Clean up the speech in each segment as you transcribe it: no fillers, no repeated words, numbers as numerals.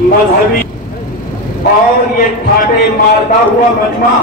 مذہبی اور یہ ٹھاٹے مارتا ہوا مجمع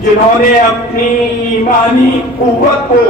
جنہوں نے اپنی ایمانی قوت کو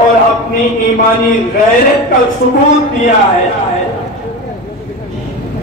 اور اپنی ایمانی غیرت کا ثبوت دیا ہے۔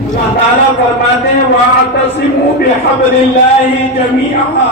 اللہ تعالیٰ فرماتے ہیں وَاعْتَصِمُوا بِحَبْلِ اللَّهِ جَمِيعًا،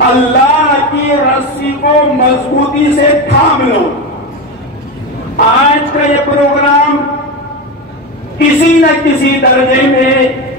اللہ کی رسی کو مضبوطی سے تھام لو۔ آج کا یہ پروگرام کسی نہ کسی درجے میں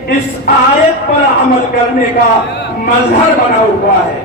اس آیت پر عمل کرنے کا مظہر بنا ہوا ہے۔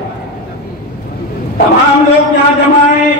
تمام لوگ یہاں جمع ہیں۔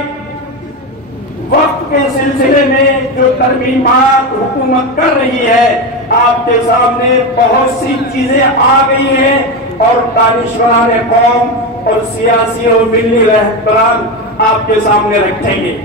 وقت کے سلسلے میں جو ترمیمات حکومت کر رہی ہے، آپ کے سامنے بہت سی چیزیں آ گئی ہیں اور دانشوران قوم اور سیاسی اور ملی رہبران آپ کے سامنے رکھیں گے۔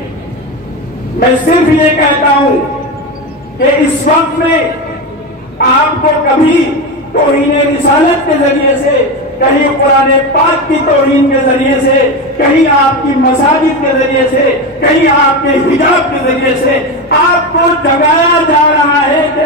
میں صرف یہ کہتا ہوں کہ اس وقت میں آپ کو کبھی توہین رسالت کے ذریعے سے، کہیں قرآن پاک کی توہین کے ذریعے سے، کہیں آپ کی مساجد کے ذریعے سے، کہیں آپ کے حجاب کے ذریعے سے آپ کو جگایا جا رہا ہے کہ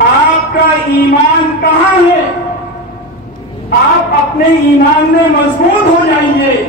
آپ کا ایمان کہاں ہے؟ آپ اپنے ایمان میں مضبوط ہو جائیے،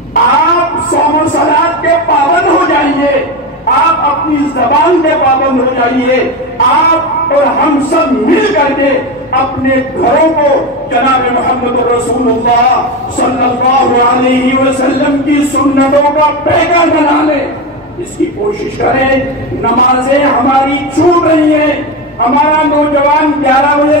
آپ صوم و صلاۃ کے پابند ہو جائیے، آپ اپنی زبان کے پابند ہو جائیے، آپ اور ہم سب مل کر کے اپنے گھروں کو جناب محمد رسول اللہ صلی اللہ علیہ وسلم کی سنتوں کا پیکر بنا لیں۔ اس کی کوشش کریں۔ نمازیں ہماری چھوٹ رہی ہیں، ہمارا نوجوان 11 بجے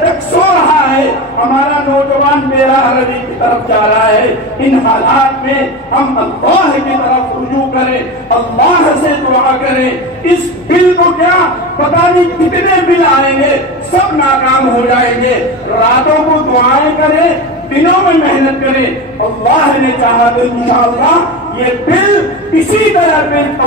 تک سو رہا ہے، ہمارا نوجوان میرا عربی کی طرف جا رہا ہے۔ ان حالات میں ہم اللہ کی طرف رجوع کریں، اللہ سے دعا کریں۔ اس بل کو کیا پتہ نہیں کتنے بل آئیں گے، سب ناکام ہو جائیں گے۔ راتوں کو دعائیں کریں، دنوں میں محنت کریں۔ اللہ نے چاہا تو انشاءاللہ یہ بل اسی طرح پہ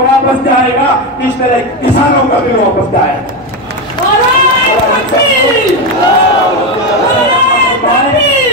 واپس جائے گا جس طرح کسانوں کا بل واپس جائے گا۔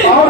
اور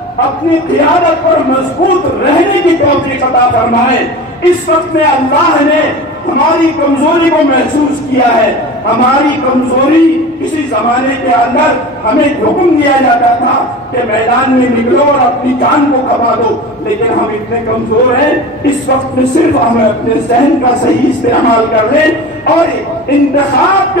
اپنی قیادت پر مضبوط رہنے کی توفیق عطا فرمائے۔ اس وقت میں اللہ نے ہماری کمزوری کو محسوس کیا ہے۔ ہماری کمزوری کسی زمانے کے اندر ہمیں حکم دیا جاتا تھا کہ میدان میں نکلو اور اپنی جان کو کما دو، لیکن ہم اتنے کمزور ہیں۔ اس وقت میں صرف ہمیں اپنے ذہن کا صحیح استعمال کر لیں اور انتخاب کے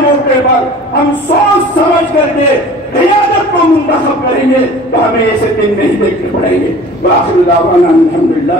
موقع پر ہم سوچ سمجھ کر کے قیادت کو منتخب کریں گے تو ہمیں ایسے دن نہیں دیکھنے پڑیں گے۔ وآخر دعوانا الحمدللہ۔